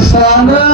پښتانه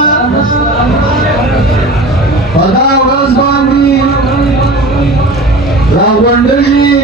په دا ورځ باندې راغونډېږي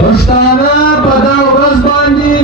پښتانه په دا ورځ باندې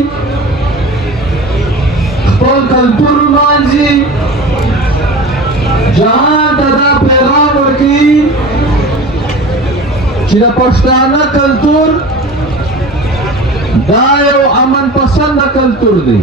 خپل کلتور لمانځي جهان ته دا پیغام ورکوي چې د پښتانه کلتور دا یو امن پسند کلتور دی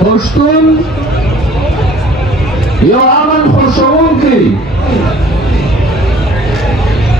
پښتون یو امن خوښونکی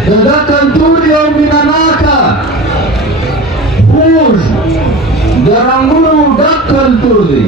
د دا کلتور یو مینه‌ناکه خوږ د رنګونو ډک کلتور دی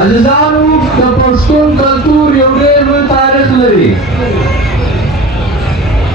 عزیزانو د پښتون کلتور یو ډېر لوی تاریخ لري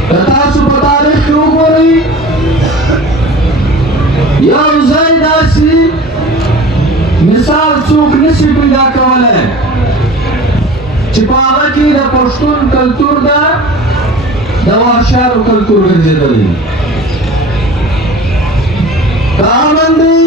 که تاسو په تاریخ کې وګورئ یو ځای داسې مثال څوک نشي پیدا کولی چې په هغه کې د پښتون کلتور ده د وحشیانو کلتور ګرځېدلی د امن دی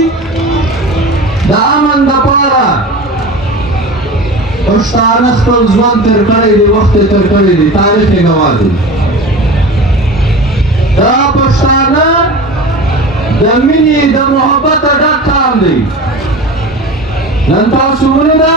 د امن دپاره پښتانه خپل ژوند تېر کړی دی وخت یې تېر کړی دی تاریخ یې ګواه دی دا پښتانه د مینې د محبته ډک قام دی نن تاسو ولیده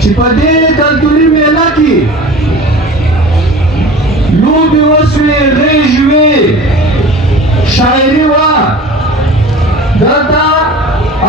چې په دې کلتوري میله کې لوبې وسوې غېږې وې شاعري وه دلته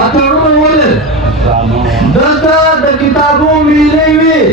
اتڼونه ول دلته د کتابو میلې وې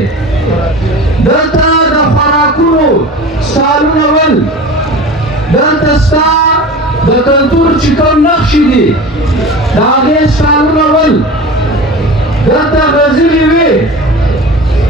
دلته د خوراکونو سالونه ول دلته ستا د کلتور چې کوم نقشې دي د هغې سالونه ول دلته غزلې وې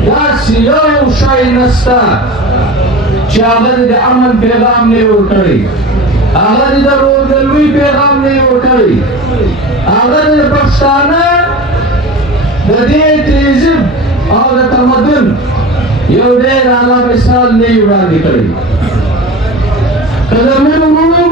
داسې یو شی نشته چې هغه د امن پیغام نه یې ورکړی هغه د ورورګلوۍ پیغام نه یې ورکړی هغه د پښتانه د دې تهذیب او د تمدن یو ډېر اعلی مثال نه یې وړاندې کړی که زموږ وروڼو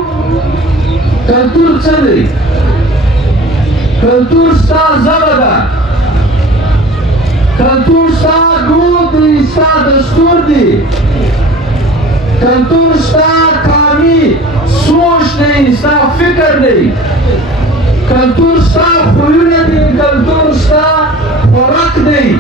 کلتور څه دی کلتور ستا ژبه ده کلتور ستا دود دی ستا دستور دی کلتور ستا قومي سوچ دی ستا فکر دی کلتور ستا خویونه دي کلتور ستا خوراک دی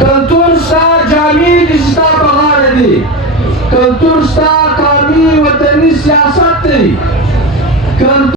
کلتور ستا جامې دي ستا په غاړه دي کلتور ستا قومي وطني سیاست دی